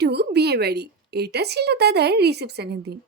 Two বিয়েবাড়ি। এটা ছিল দাদার রিসেপশনের দিন।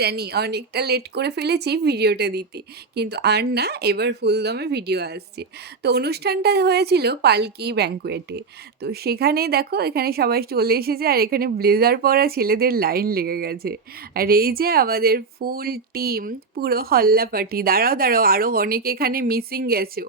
জানি অনেকটা লেট করে ফেলেছি ভিডিওটা দিতে, কিন্তু আর না, এবার ফুল দমে ভিডিও আসছে। তো অনুষ্ঠানটা হয়েছিল পালকি ব্যাঙ্কোয়েটে। তো সেখানে দেখো, এখানে সবাই চলে এসেছে আর এখানে ব্লেজার পরা ছেলেদের লাইন লেগে গেছে। আর এই যে আমাদের ফুল টিম, পুরো হল্লা পার্টি। দাঁড়াও আরও অনেক এখানে মিসিং গেছে।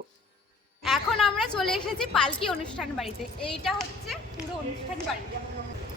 এখন আমরা চলে এসেছি পালকি অনুষ্ঠান বাড়িতে। এইটা হচ্ছে পুরো অনুষ্ঠান বাড়িটা,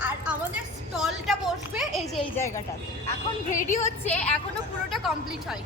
আর আমাদের স্টলটা বসবে এই যে এই জায়গাটা। এখন রেডি হচ্ছে, এখনো পুরোটা কমপ্লিট হয়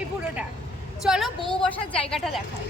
এই পুরোটা। চলো বউ বসার জায়গাটা দেখায়।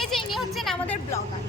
এই যে ইনি হচ্ছেন আমাদের ব্লগার,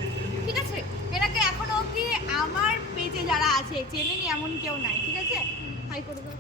ঠিক আছে? এনাকে এখনো অবধি আমার পেজে যারা আছে চেনেনি এমন কেউ নাই, ঠিক আছে? হাই করে দাও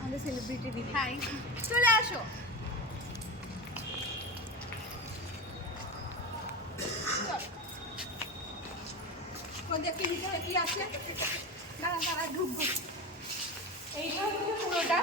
আমাদের সেলিব্রিটি দিদি। হাই, চলে আসো। দেখি ভিতরে কি আছে। দাঁড়া ঢুকবো। এইটা হচ্ছে পুরোটা।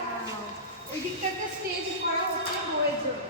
ওই দিকটাতে স্টেজ করা হচ্ছে বউয়ের জন্য।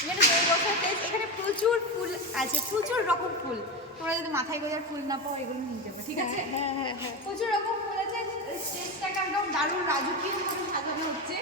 এখানে বউ বসার স্টেজ। এখানে প্রচুর ফুল আছে, প্রচুর রকম ফুল। তোমরা যদি মাথায় গোজার ফুল না পাও এগুলো নিয়ে যাবে, ঠিক আছে? হ্যাঁ, প্রচুর রকম ফুল আছে। স্টেজটাকে একদম দারুণ রাজকীয় করে সাজানো হচ্ছে।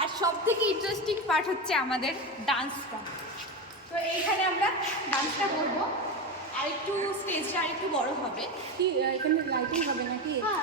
আর সব থেকে ইন্টারেস্টিং পার্ট হচ্ছে আমাদের ডান্সটা। তো এইখানে আমরা ডান্সটা করবো। আরেকটু স্টেজটা আরেকটু বড় হবে। কি এখানে লাইটিং হবে নাকি? হ্যাঁ,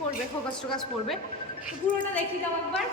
পড়বে, ফোকাস টোকাস পড়বে। তো পুরোটা দেখিয়ে দাও একবার।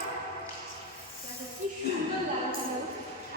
কি সুন্দর লাগছে,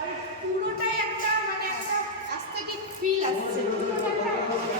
আর পুরোটাই একটা মানে একটা অ্যাস্থেটিক ফিল আসছে।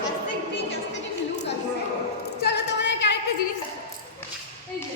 অ্যাস্থেটিক লুক আসছে। চলো তোমাদেরকে আরেকটা জিনিস আছে, এই যে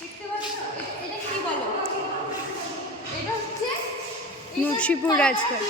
দেখতে পাচ্ছ, এটা কি বলো? এটা হচ্ছে নকশিপুর রাজঘাট।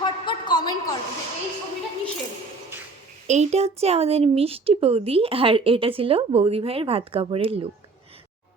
ঝটপট কমেন্ট করো যে এই ছবিটা কিসের। এইটা হচ্ছে আমাদের মিষ্টি বৌদি, আর এটা ছিল বৌদি ভাইয়ের ভাত কাপড়ের লুক।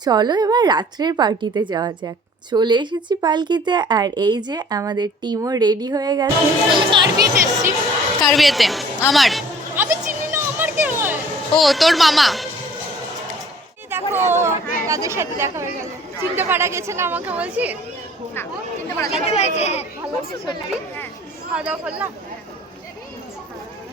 চলো এবার রাত্রের পার্টিতে যাওয়া যাক। চলে এসেছি পালকিতে, আর এই যে আমাদের টিমও রেডি হয়ে গেছে। কার বিয়েতে এসেছি? কার বিয়েতে? আমার। আমি চিনি না, আমার কে হয়? ও, তোর মামা। দেখো তাদের সাথে দেখা হয়ে গেল। চিনতে পারা গেছে না আমাকে? বলছি না, চিনতে পারা গেছে। ভালো লাগছে সত্যি। খাওয়া দাওয়া করলাম,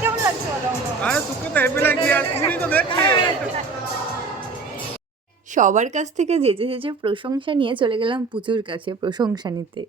কেমন লাগছে বলো? সবার কাছ থেকে যেচে প্রশংসা নিয়ে চলে গেলাম পুজোর কাছে প্রশংসা নিতে।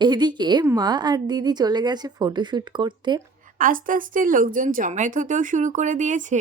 এদিকে মা আর দিদি চলে গেছে ফটোশ্যুট করতে। আস্তে আস্তে লোকজন জমায়েত হতেও শুরু করে দিয়েছে।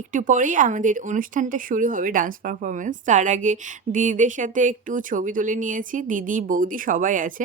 একটু পরেই আমাদের অনুষ্ঠানটা শুরু হবে, ডান্স পারফরমেন্স। তার আগে দিদিদের সাথে একটু ছবি তুলে নিয়েছি, দিদি বৌদি সবাই আছে।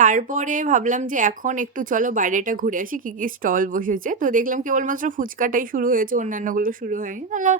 তারপরে ভাবলাম যে এখন একটু চলো বাইরেটা ঘুরে আসি, কী কী স্টল বসেছে। তো দেখলাম কেবলমাত্র ফুচকাটাই শুরু হয়েছে, অন্যান্যগুলো শুরু হয়নি। তাহলে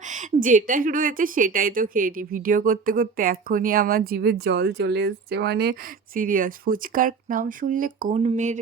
যেটা শুরু হয়েছে সেটাই তো খেয়ে নিই। ভিডিও করতে করতে এখনই আমার জিভে জল চলে এসছে, মানে সিরিয়াস। ফুচকার নাম শুনলে কোন মেয়ের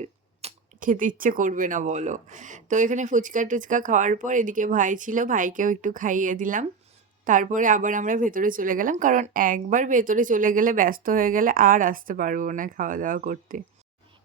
খেতে ইচ্ছে করবে না বলো? তো এখানে ফুচকা টুচকা খাওয়ার পর এদিকে ভাই ছিল, ভাইকেও একটু খাইয়ে দিলাম। তারপরে আবার আমরা ভেতরে চলে গেলাম, কারণ একবার ভেতরে চলে গেলে ব্যস্ত হয়ে গেলে আর আসতে পারবো না খাওয়া দাওয়া করতে।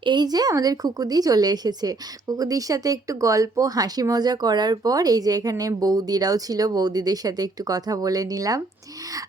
এই যে আমাদের খুকুদি চলে এসেছে। খুকুদির সাথে একটু গল্প হাসি মজা করার পর এই যে এখানে বৌদিরাও ছিল, বৌদিদের সাথে একটু কথা বলে নিলাম।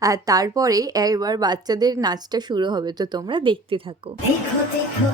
আর তারপরে এবার বাচ্চাদের নাচটা শুরু হবে, তো তোমরা দেখতে থাকো। দেখো দেখো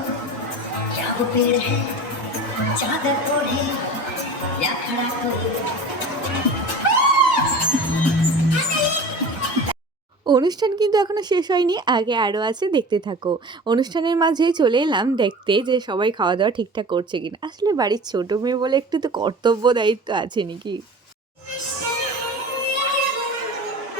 অনুষ্ঠান কিন্তু এখনো শেষ হয়নি, আগে আরও আছে, দেখতে থাকো। অনুষ্ঠানের মাঝে চলে এলাম দেখতে যে সবাই খাওয়া দাওয়া ঠিকঠাক করছে কিনা। আসলে বাড়ির ছোট মেয়ে বলে একটু তো কর্তব্য দায়িত্ব আছে নাকি।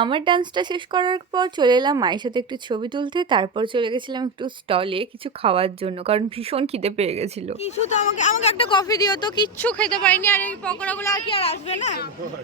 আমার ডান্সটা শেষ করার পর চলে এলাম মায়ের সাথে একটু ছবি তুলতে, তারপর চলে গেছিলাম একটু স্টলে কিছু খাওয়ার জন্য, কারণ ভীষণ খিদে পেয়ে গেছিলো। কিছু তো আমাকে আমাকে একটা কফি দিও তো, কিচ্ছু খেতে পারিনি। আর এই পকোড়াগুলো আর কি আর আসবে না?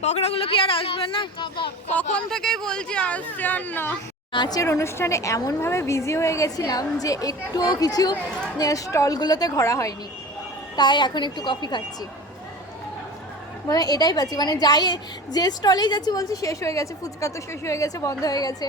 পকোড়াগুলো কি আর আসবে না? কখন থেকেই বলছি আসছে আর না। নাচের অনুষ্ঠানে এমনভাবে বিজি হয়ে গেছিলাম যে একটুও কিছু স্টলগুলোতে ঘোরা হয়নি, তাই এখন একটু কফি খাচ্ছি। মানে এটাই পাচ্ছি, মানে যাই যে স্টলেই যাচ্ছি বলছি শেষ হয়ে গেছে, ফুচকা তো শেষ হয়ে গেছে, বন্ধ হয়ে গেছে।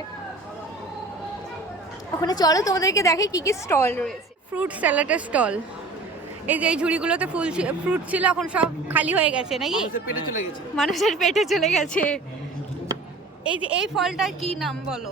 ওখানে চলো তোমাদেরকে দেখে কি কি স্টল রয়েছে। ফ্রুট স্যালাডের স্টল, এই যে এই ঝুড়িগুলোতে ফ্রুট ছিল, এখন সব খালি হয়ে গেছে নাকি? মানুষের পেটে চলে গেছে। এই যে এই ফলটার কি নাম বলো?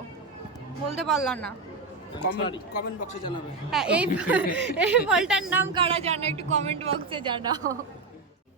বলতে পারলাম না, কমেন্ট বক্সে জানাবে। হ্যাঁ এই ফলটার নাম কারা জানো একটু কমেন্ট বক্সে জানাও।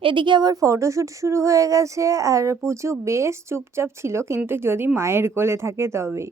এদিকে আবার ফটোশ্যুট শুরু হয়ে গেছে, আর পুচু বেশ চুপচাপ ছিল, কিন্তু যদি মায়ের কোলে থাকে তবেই।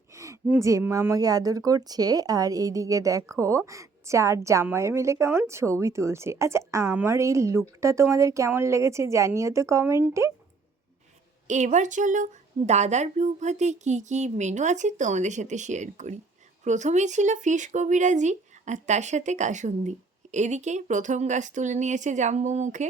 জেম্মা আমাকে আদর করছে, আর এইদিকে দেখো 4 জামাই মিলে কেমন ছবি তুলছে। আচ্ছা, আমার এই লুকটা তোমাদের কেমন লেগেছে জানিও তো কমেন্টে। এবার চলো দাদার বিউভাতে কী কী মেনু আছে তোমাদের সাথে শেয়ার করি। প্রথমেই ছিল ফিশ কবিরাজি, আর তার সাথে কাসুন্দি। এদিকে প্রথম গাছ তুলে নিয়েছে জাম্বো মুখে,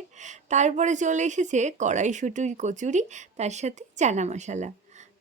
তারপরে চলে এসেছে কড়াইশুঁটি কচুরি, তার সাথে চানা মশলা।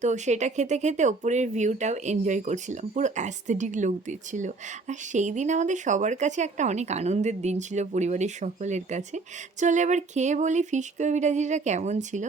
তো সেটা খেতে খেতে ওপরের ভিউটাও এনজয় করছিলাম, পুরো অ্যাস্থেটিক লুক দিচ্ছিল। আর সেই দিন আমাদের সবার কাছে একটা অনেক আনন্দের দিন ছিল, পরিবারের সকলের কাছে। চলো এবার খেয়ে বলি ফিশ কবিরাজিটা কেমন ছিল।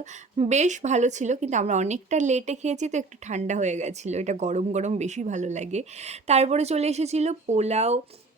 বেশ ভালো ছিল, কিন্তু আমরা অনেকটা লেটে খেয়েছি তো একটু ঠান্ডা হয়ে গেছিলো, এটা গরম গরম বেশি ভালো লাগে। তারপরে চলে এসেছিলো পোলাও,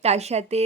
তার সাথে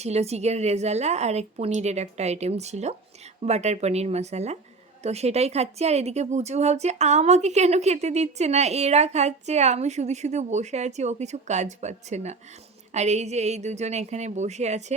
ছিল চিকেন রেজালা, আর এক পনিরের একটা আইটেম ছিল, বাটার পনির মশলা। তো সেটাই খাচ্ছি, আর এদিকে পুচু ভাবছে আমাকে কেন খেতে দিচ্ছে না, এরা খাচ্ছে আমি শুধু শুধু বসে আছি, ও কিছু কাজ পাচ্ছে না। আর এই যে এই দুজনে এখানে বসে আছে।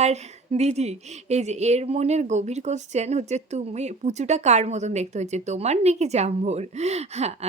আর দিদি, এই যে এর মনের গভীর কোশ্চেন হচ্ছে, তুমি পুচুটা কার মতন দেখতে হচ্ছে, তোমার নাকি জাম্বোর?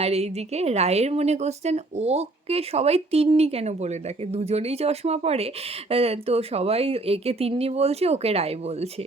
আর এইদিকে রায়ের মনে কোশ্চেন, ওকে সবাই তিন্নি কেন বলে ডাকে, দুজনেই চশমা পরে, তো সবাই একে তিন্নি বলছে, ওকে রায় বলছে।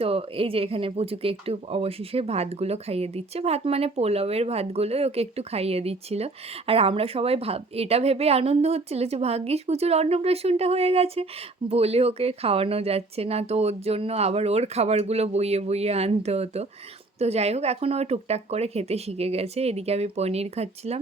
তো এই যে এখানে পুচুকে একটু অবশেষে ভাতগুলো খাইয়ে দিচ্ছে, ভাত মানে পোলাওয়ের ভাতগুলো ওকে একটু খাইয়ে দিচ্ছিল। আর আমরা সবাই এটা ভেবে আনন্দ হচ্ছিল যে ভাগ্যিস পুচুর অন্নপ্রাশনটা হয়ে গেছে, বলে ওকে খাওয়ানো যাচ্ছে না, তো ওর জন্য আবার ওর খাবারগুলো বইয়ে বইয়ে আনতে হতো। তো যাই হোক, এখন ও টুকটাক করে খেতে শিখে গেছে। এদিকে আমি পনির খাচ্ছিলাম,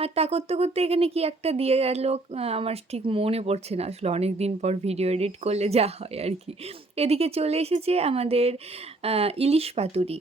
আর তা করতে করতে এখানে কি একটা দিয়ে গেল, আমার ঠিক মনে পড়ছে না আসলে, অনেক দিন পর ভিডিও এডিট করলে যা হয় আর কি। এদিকে চলে এসেছে আমাদের ইলিশ পাতুরি।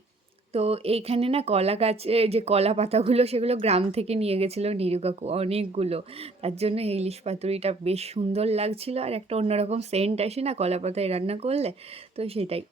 তো এইখানে না কলা গাছে যে কলা পাতাগুলো, সেগুলো গ্রাম থেকে নিয়ে গেছিলো নিরু কাকু অনেকগুলো, তার জন্য এই ইলিশ পাতুরিটা বেশ সুন্দর লাগছিলো, আর একটা অন্যরকম সেন্ট আসে না কলা পাতায় রান্না করলে, তো সেটাই।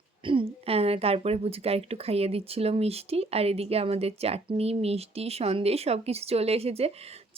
তারপরে পুচকে আরেকটু খাইয়ে দিচ্ছিল মিষ্টি, আর এদিকে আমাদের চাটনি, মিষ্টি, সন্দেশ সব কিছু চলে এসেছে।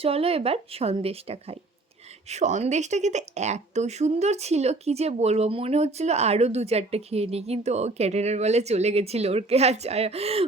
চলো এবার সন্দেশটা খাই। সন্দেশটা খেতে এত সুন্দর ছিল কি যে বলবো, মনে হচ্ছিল আরও 2-4টে খেয়ে নিই, কিন্তু ও ক্যাটেরার বলে চলে গেছিলো, ওরকে আর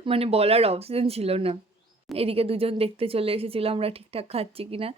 মানে বলার অপশন ছিল না। এদিকে দুজন দেখতে চলে এসেছিলো আমরা ঠিকঠাক খাচ্ছি কিনা,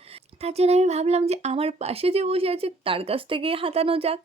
তার জন্য আমি ভাবলাম যে আমার পাশে যে বসে আছে তার কাছ থেকেই হাতানো যাক।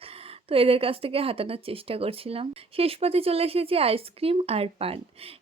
তো এদের কাছ থেকে হাতানোর চেষ্টা করছিলাম। শেষ পথে চলে এসেছে আইসক্রিম আর পান।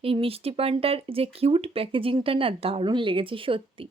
এই মিষ্টি পানটার যে কিউট প্যাকেজিংটা না দারুণ লেগেছে সত্যি।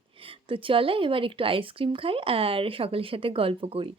তো চলো এবার একটু আইসক্রিম খাই আর সকলের সাথে গল্প করি।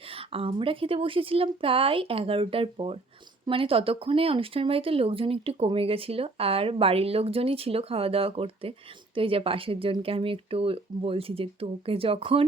আমরা খেতে বসেছিলাম প্রায় 11টার পর, মানে ততক্ষণে অনুষ্ঠান বাড়িতে লোকজন একটু কমে গেছিলো, আর বাড়ির লোকজনই ছিল খাওয়া দাওয়া করতে। তো এই যে পাশের জনকে আমি একটু বলছি যে তোকে যখন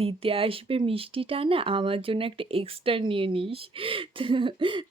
দিতে আসবে মিষ্টিটা না, আমার জন্য একটা এক্সট্রা নিয়ে নিস।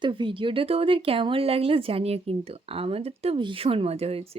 তো ভিডিওটা তোমাদের কেমন লাগলো জানিও, কিন্তু আমাদের তো ভীষণ মজা হয়েছে।